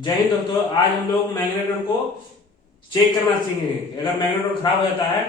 जय हिंद दोस्तों, आज हम लोग मैग्नेट्रॉन को चेक करना सीखेंगे। अगर मैग्नेट्रॉन खराब हो जाता है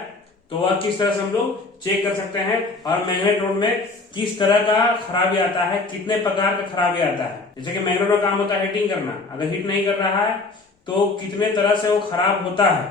तो वह किस तरह से हम लोग चेक कर सकते हैं और मैग्नेट्रॉन में किस तरह का खराबी आता है, कितने प्रकार का खराबी आता है। जैसे कि मैग्नेट्रॉन का काम होता है हीटिंग करना, अगर हीट नहीं कर रहा है तो कितने तरह से वो खराब होता है,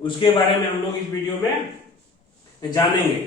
उसके बारे में हम लोग इस वीडियो में जानेंगे।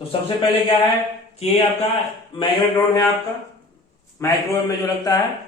तो सबसे पहले क्या है कि ये आपका मैग्नेट्रॉन है, आपका माइक्रोवेव में जो लगता है,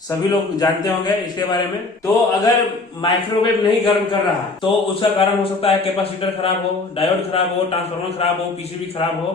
सभी लोग जानते होंगे इसके बारे में। तो अगर माइक्रोवेव नहीं गर्म कर रहा है तो उसका कारण हो सकता है कैपेसिटर खराब हो, डायोड खराब हो, ट्रांसफार्मर खराब हो, पीसीबी खराब हो।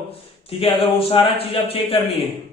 ठीक है, अगर वो सारा चीज आप चेक कर लिए हैं,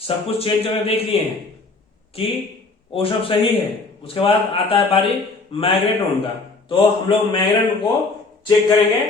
सब कुछ चेक करके देख लिए हैं कि वो सब सही है, उसके बाद आता है बारी मैग्नेट्रॉन का। तो हम लोग मैग्नेट्रॉन को चेक करेंगे।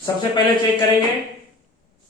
सबसे पहले चेक करेंगे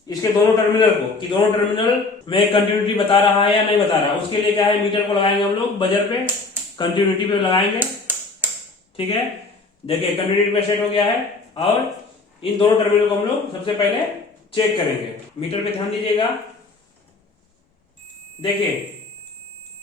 इसके दोनों टर्मिनल को कि दोनों टर्मिनल में कंटिन्यूटी बता रहा है या नहीं बता रहा है। उसके लिए क्या है, मीटर को लगाएंगे हम लोग बजर पे, कंटिन्यूटी पे लगाएंगे। ठीक है, देखिए कंटिन्यूटी पे सेट हो गया है और इन दोनों टर्मिनल को हम लोग सबसे पहले चेक करेंगे। मीटर पे ध्यान दीजिएगा, देखिए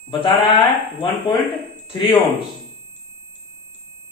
बता रहा है 1.3 ohms,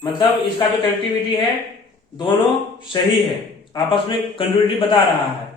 मतलब इसका जो कनेक्टिविटी है दोनों सही है, आपस में कंटिन्यूटी बता रहा है।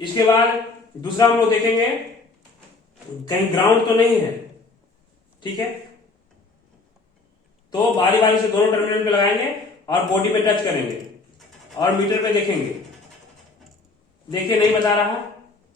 इसके बाद दूसरा हम लोग देखेंगे कहीं ग्राउंड तो नहीं है। ठीक है, तो बारी बारी से दोनों टर्मिनल पे लगाएंगे और बॉडी पे टच करेंगे और मीटर पे देखेंगे, देखिए नहीं बता रहा।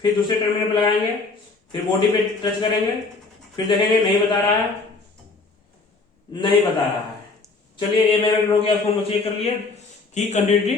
फिर दूसरे टर्मिनल पे लगाएंगे, फिर बॉडी पे टच करेंगे, फिर देखेंगे नहीं बता रहा है, नहीं बता रहा है। चलिए ये मैग्नेट हो गया, उसको हम चेक कर लिए कि कंटिन्यूटी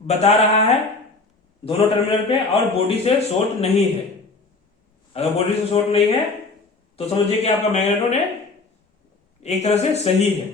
बता रहा है दोनों टर्मिनल पे और बॉडी से शॉर्ट नहीं है। अगर बॉडी से शॉर्ट नहीं है तो समझिए कि आपका मैग्नेट्रॉन है एक तरह से सही है।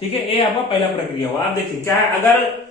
ठीक है, ये आपका पहला प्रक्रिया हुआ। आप देखिए क्या है, अगर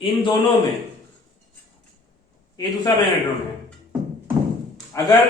इन दोनों में, ये दूसरा मैग्नेट्रॉन है, अगर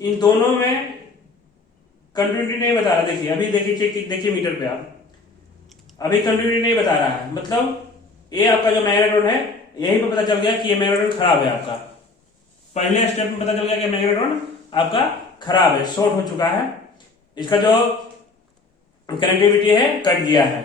इन दोनों में कंटिन्यूटी नहीं बता रहा, देखिए अभी देखिए चेक, देखिए मीटर पे आप, अभी कंटिन्यूटी नहीं बता रहा है, मतलब ये आपका जो मैग्नेट्रॉन है यहीं पे पता चल गया कि ये मैग्नेट्रॉन खराब है। आपका पहले स्टेप में पता चल गया कि मैग्नेट्रॉन आपका खराब है, शॉर्ट हो चुका है, इसका जो कनेक्टिविटी है कट गया है।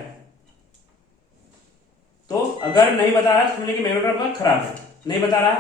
तो अगर नहीं बता रहा समझिए कि मैग्नेट्रॉन आपका खराब है। नहीं बता रहा,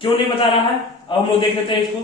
क्यों नहीं बता रहा है, अब हम लोग देख लेते हैं इसको।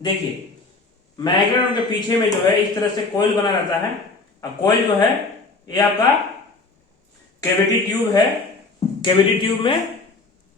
देखिए मैग्नेट्रॉन के पीछे में जो है इस तरह से कॉइल बना रहता है, अब कॉइल जो है ये आपका कैविटी ट्यूब है, कैविटी ट्यूब में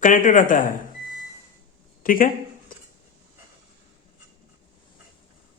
कनेक्टेड रहता है। ठीक है,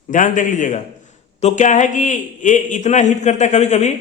ध्यान देख लीजिएगा। तो क्या है कि ये इतना हीट करता है कभी कभी,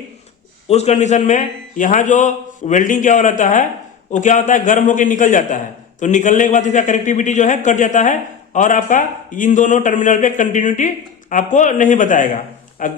उस कंडीशन में यहां जो वेल्डिंग क्या हो रहता है वो क्या होता है, गर्म होकर निकल जाता है। तो निकलने के बाद इसका कनेक्टिविटी जो है कट जाता है और आपका इन दोनों टर्मिनल पे कंटिन्यूटी आपको नहीं बताएगा।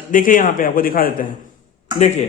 देखिए यहां पे आपको दिखा देते हैं, देखिए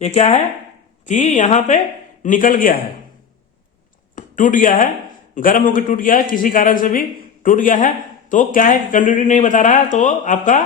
ये क्या है कि यहां पे निकल गया है, टूट गया है, गर्म होकर टूट गया है, किसी कारण से भी टूट गया है। तो क्या है, कंटिन्यूटी नहीं बता रहा है, तो आपका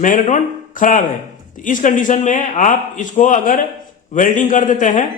मैग्नेट्रॉन खराब है। तो इस कंडीशन में आप इसको अगर वेल्डिंग कर देते हैं,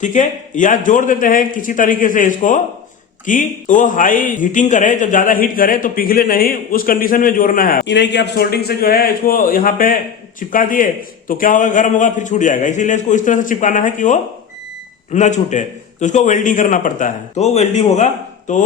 ठीक है, या जोड़ देते हैं किसी तरीके से इसको कि वो हाई हीटिंग करे, जब ज्यादा हीट करे तो पिघले नहीं, उस कंडीशन में जोड़ना है। ये नहीं कि आप सोल्डिंग से जो है इसको यहाँ पे चिपका दिए तो क्या होगा, गर्म होगा फिर छूट जाएगा। इसीलिए इसको इस तरह से चिपकाना है कि वो ना छूटे, तो इसको वेल्डिंग करना पड़ता है। तो वेल्डिंग होगा तो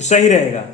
सही रहेगा।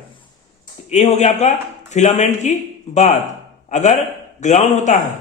ये हो गया आपका फिलामेंट की बात। अगर ग्राउंड होता है,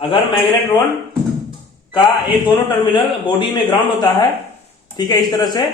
अगर मैग्नेट्रॉन का ये दोनों टर्मिनल बॉडी में ग्राउंड होता है, ठीक है, इस तरह से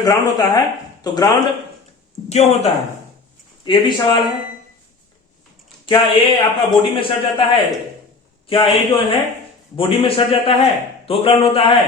ग्राउंड होता है, तो ग्राउंड क्यों होता है ये भी सवाल है। क्या ये आपका बॉडी में सट जाता है, क्या ये जो है बॉडी में सट जाता है तो ग्राउंड होता है,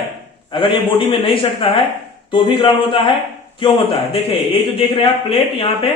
अगर ये बॉडी में नहीं सटता है तो भी ग्राउंड होता है। क्यों होता है, देखिए ये जो देख रहे हैं आप प्लेट, यहां पे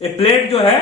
ये प्लेट जो है,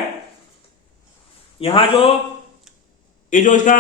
यहां जो ये जो इसका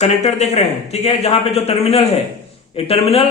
कनेक्टर देख रहे हैं, ठीक है, जहां पे जो टर्मिनल है, ये टर्मिनल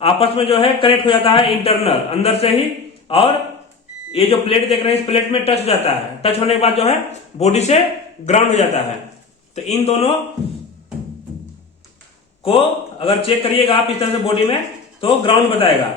आपस में जो है कनेक्ट हो जाता है इंटरनल, अंदर से ही, और ये जो प्लेट देख रहे हैं इस प्लेट में टच हो जाता है, टच होने के बाद जो है बॉडी से ग्राउंड हो जाता है। तो इन दोनों को अगर चेक करिएगा आप इस तरह से बॉडी में, तो ग्राउंड बताएगा।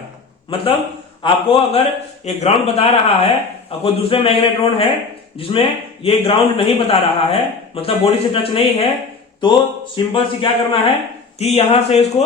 मतलब आपको अगर एक ग्राउंड बता रहा है और कोई दूसरे मैग्नेट्रॉन है जिसमें ये ग्राउंड नहीं बता रहा है, मतलब बॉडी से टच नहीं है, तो सिंपल सी क्या करना है कि यहां से इसको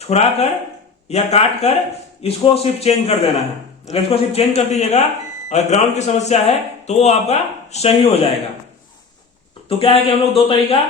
छुड़ा कर या काट कर इसको सिर्फ चेंज कर देना है। अगर इसको सिर्फ चेंज कर दीजिएगा और ग्राउंड की समस्या है तो वो आपका सही हो जाएगा। तो क्या है कि हम लोग दो तरीका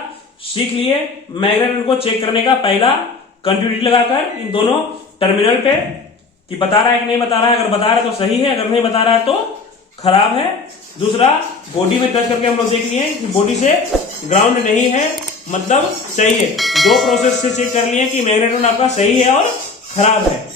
सीख लिए मैग्नेट्रॉन को चेक करने का। पहला, कंटिन्यूटी लगाकर इन दोनों टर्मिनल पे कि बता रहा है कि नहीं बता रहा है, अगर बता रहा है तो सही है, अगर नहीं बता रहा है तो खराब है। दूसरा, बॉडी में टच करके हम लोग देख लिए कि बॉडी से ग्राउंड नहीं है, मतलब सही है। दो प्रोसेस से चेक कर लिए कि मैग्नेट्रॉन आपका सही है और खराब है।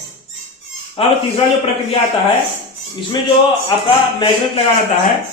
अब तीसरा जो प्रक्रिया आता है, इसमें जो आपका मैग्नेट लगा रहता है,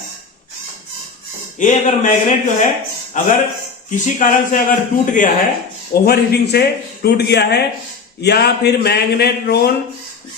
ये अगर मैग्नेट जो है अगर किसी कारण से अगर टूट गया है, ओवर हीटिंग से टूट गया है, या फिर मैग्नेट्रॉन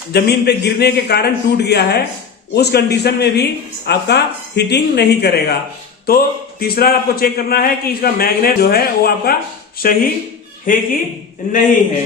जमीन पे गिरने के कारण टूट गया है, उस कंडीशन में भी आपका हीटिंग नहीं करेगा। तो तीसरा आपको चेक करना है कि इसका मैग्नेट जो है वो आपका सही है कि नहीं है।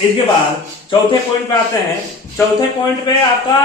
इसके बाद चौथे पॉइंट पे आते हैं। चौथे पॉइंट पे आपका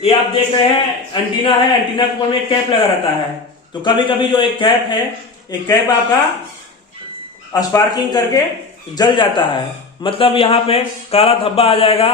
ये आप देख रहे हैं एंटीना है, एंटीना के ऊपर में एक कैप लगा रहता है। तो कभी कभी जो एक कैप है, एक कैप आपका स्पार्किंग करके जल जाता है, मतलब यहाँ पे काला धब्बा आ जाएगा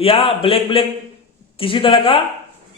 या ब्लैक ब्लैक किसी तरह का,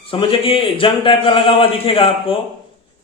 समझिए कि जंग टाइप का लगा हुआ दिखेगा आपको,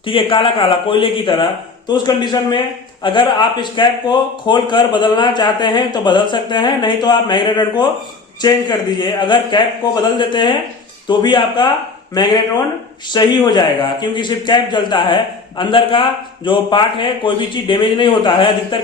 ठीक है, काला काला कोयले की तरह। तो उस कंडीशन में अगर आप इस कैप को खोल कर बदलना चाहते हैं तो बदल सकते हैं, नहीं तो आप मैग्नेट्रॉन को चेंज कर दीजिए। अगर कैप को बदल देते हैं तो भी आपका मैग्नेट्रॉन सही हो जाएगा, क्योंकि सिर्फ कैप जलता है, अंदर का जो पार्ट है कोई भी चीज डैमेज नहीं होता है। अधिकतर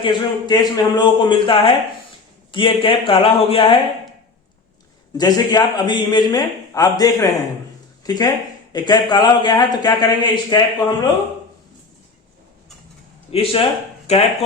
केस में हम लोगों को मिलता है कि ये कैप काला हो गया है, जैसे कि आप अभी इमेज में आप देख रहे हैं, ठीक है, एक कैप काला हो गया है। तो क्या करेंगे, इस कैप को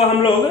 हम लोग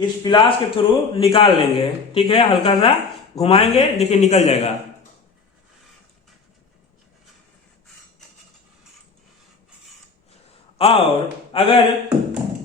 इस पिलास के थ्रू निकाल लेंगे, ठीक है, हल्का सा घुमाएंगे, देखिए निकल जाएगा। और अगर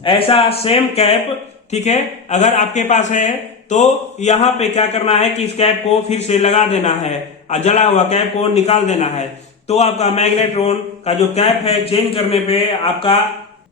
ऐसा सेम कैप, ठीक है, अगर आपके पास है तो यहां पे क्या करना है कि इस कैप को फिर से लगा देना है और जला हुआ कैप को निकाल देना है। तो आपका मैग्नेट्रॉन का जो कैप है चेंज करने पे आपका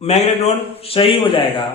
मैग्नेट्रॉन सही हो जाएगा।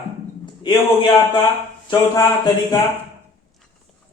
ये हो गया आपका चौथा तरीका।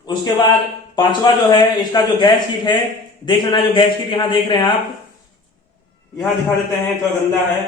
उसके बाद पांचवा जो है, इसका जो गैस कीट है, देख लेना, जो गैस कीट यहां देख रहे हैं आप, यहां दिखा देते हैं, तो गंदा है।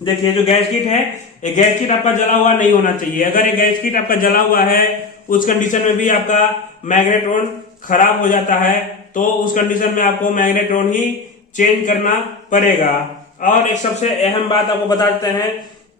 देखिए जो गैस कीट है, ये गैस कीट आपका जला हुआ नहीं होना चाहिए। अगर ये गैस कीट आपका जला हुआ है, उस कंडीशन में भी आपका मैग्नेट्रॉन खराब हो जाता है, तो उस कंडीशन में आपको मैग्नेट्रॉन ही चेंज करना पड़ेगा। और एक सबसे अहम बात आपको बता देते हैं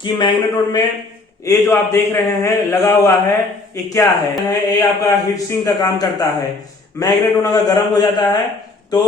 कि मैग्नेट्रॉन में ये जो आप देख रहे हैं लगा हुआ है, ये क्या है, ये आपका हीट सिंक का काम करता है। मैग्नेट्रॉन अगर गर्म हो जाता है तो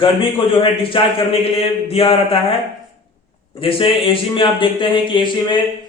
गर्मी को जो है डिस्चार्ज करने के लिए दिया रहता है। जैसे एसी में आप देखते हैं कि एसी में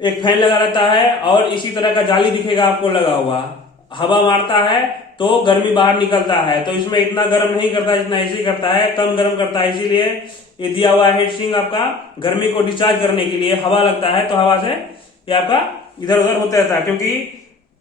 एक फैन लगा रहता है और इसी तरह का जाली दिखेगा आपको लगा हुआ, हवा मारता है तो गर्मी बाहर निकलता है। तो इसमें इतना गर्म नहीं करता जितना एसी करता है, कम गर्म करता है। इसीलिए ये दिया हुआ हीट सिंक आपका गर्मी को डिस्चार्ज करने के लिए, हवा लगता है तो हवा से ये आपका इधर उधर होते रहता है, क्योंकि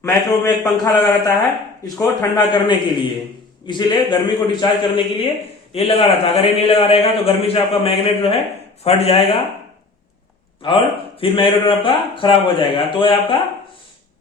माइक्रो में एक पंखा लगा रहता है इसको ठंडा करने के लिए, इसीलिए गर्मी को डिस्चार्ज करने के लिए ये लगा रहता है। अगर ये नहीं लगा रहेगा तो गर्मी से आपका मैग्नेट जो है फट जाएगा और फिर मैग्नेट आपका खराब हो जाएगा। तो ये आपका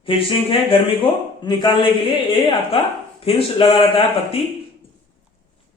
हीट सिंक है, गर्मी को निकालने के लिए ये आपका फिंस लगा रहता है, पत्ती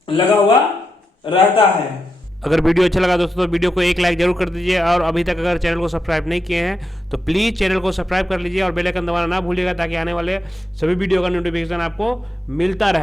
लगा हुआ रहता है। अगर वीडियो अच्छा लगा दोस्तों तो वीडियो को एक लाइक जरूर कर दीजिए, और अभी तक अगर चैनल को सब्सक्राइब नहीं किए हैं तो प्लीज़ चैनल को सब्सक्राइब कर लीजिए और बेल आइकन दबाना ना भूलिएगा, ताकि आने वाले सभी वीडियो का नोटिफिकेशन आपको मिलता रहे।